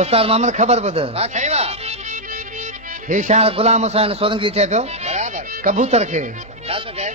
उस्ताद मोहम्मद खबर ॿुध वाह सही वाह ही शायर गुलाम हुसैन सोलंकी चए पियो बराबर कबूतर खे छा थो कहे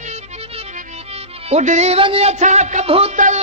उडड़ी वञे अछा कबूतर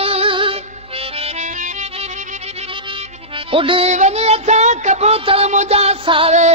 उडड़ी वञे अछा कबूतर मुंहिंजा सारे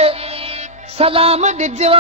सलाम ॾिजो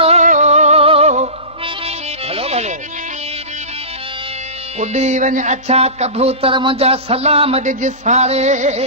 भलो भलो उॾी वञे अछा कबूतर मुंहिंजा सलाम ॾिज सारे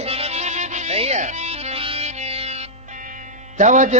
सही है चवज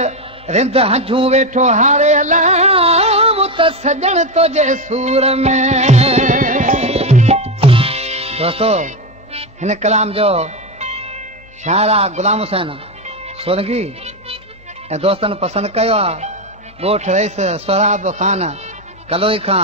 रिंद हंझू वेठो हारे अलाम त सजण तुंहिंजे सूर में दोस्तो हिन कलाम जो शायर आहे गुलाम हुसैन सोलंकी ऐं दोस्तनि पसंदि कयो आहे ॻोठ रईस सोहराब ख़ान कलोई खां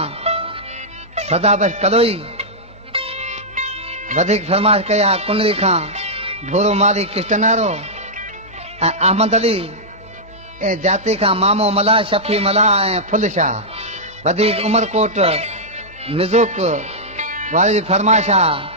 सदाबश कलोई वधीक फरमाइश कई आहे कुनरी खां भूरो माली किश्तनारो ऐं अहमद अली ऐं जाती खां मामो मला शफी मला ऐं फुल शाह वधीक उमरकोट मिज़ुक वारी जी फरमाइश आहे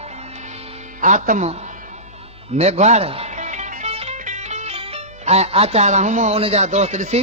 आतम मेघवाड़ ऐं आचार रहूमो उन जा दोस्त ॾिसी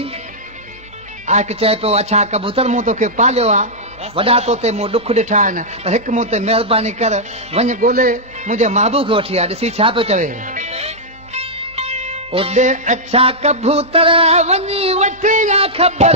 आक चए पियो अच्छा कबूतर मूं तोखे पालियो आहे वॾा तो ते मूं ॾुख ॾिठा आहिनि पर हिकु मूं ते महिरबानी कर वञ ॻोल्हे मुंहिंजे महबूब खे वठी आ ॾिसी छा पियो चवे ओॾे अच्छा कबूतर वञी वठी आ ख़बर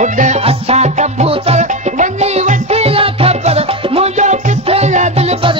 ओॾे अच्छा कबूतर वञी वठी आ ख़बर मुंहिंजो किथे आ दिलबर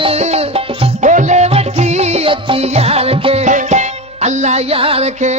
ॻोल्हे वठी अची यार खे अल्लाह यार खे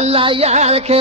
अल्लाह यार खे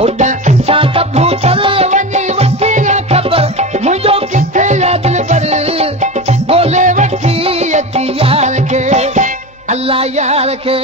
ओॾे अच्छा कबूतर वञी वठी आ ख़बर मुंहिंजो किथे आ दिलबर ॻोल्हे वठी अची यार खे अल्लाह यार खे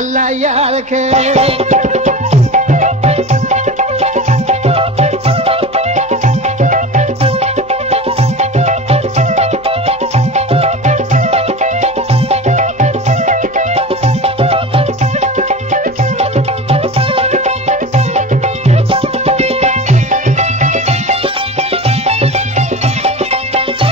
अल्लाह यार खे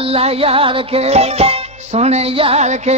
अल्लाह यार खे सोने यार खे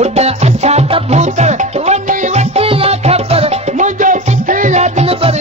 उड अच्छा कबूतर वञी वठी आ ख़बर मुंहिंजो किथे आ दिलबर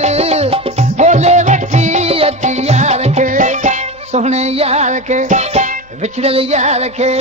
ॻोल्हे वठी अची यार खे सोने यार खे विछड़ियल यार खे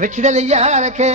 विछड़ियल यार खे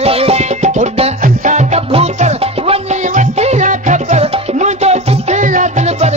उड अच्छा कबूतर वञी वठी आ ख़बर मुंहिंजो किथे आ दिलबर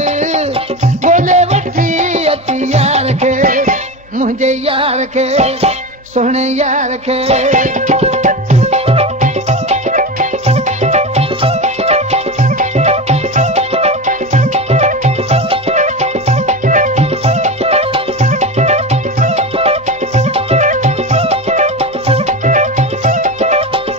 ॻोल्हे वठी अची यार खे मुंहिंजे यार खे सुहिणे यार खे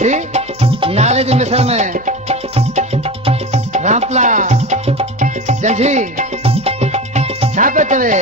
नाले जी मिसल में रामपला जंझी छा पियो चवे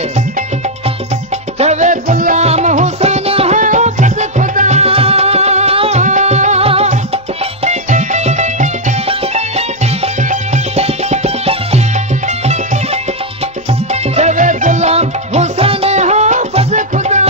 चवे गुलाम हुसैन हो बद खुदा चवे गुलाम हुसैन हो बद खुदा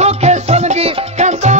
तोखे सुनगी कंदो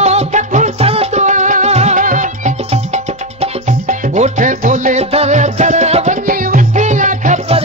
गोठे गोले दर दर वञी वठी आ ख़बर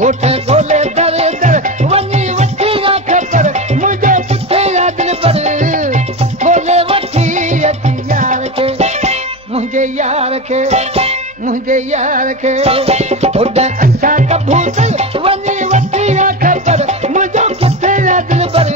गोठे गोले दर दर वञी वठी आ ख़बर मुंहिंजो किथे आ दिलबर गोले वठी अची यार खे मुंहिंजे यार खे मुंहिंजे यार खे उड अच्छा कबूतर वञी वठी आ ख़बर मुंहिंजो किथे आ दिलबर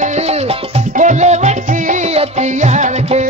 गोले वठी अची यार खे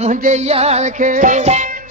मुंहिंजे यार खे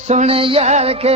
सुहिणे यार खे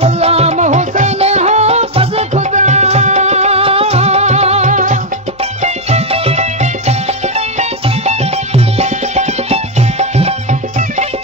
गुलाम हुसैन हो बद खुदा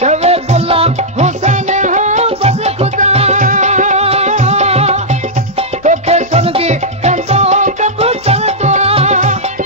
चवे गुलाम हुसैन हो बद खुदा तोखे सुनगी कंदो कबूतर दुआ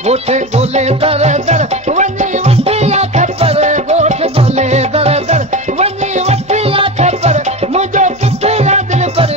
गोठे गोले दर दर वञी वठी आ ख़बर गोठे गोले दर दर वञी वठी आ ख़बर मुंहिंजो किथे आ दिलबर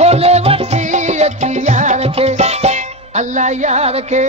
गोले वठी अची यार खे अल्लाह यार खे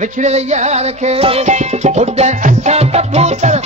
विछड़ियल यार खे उड अच्छा कबूतर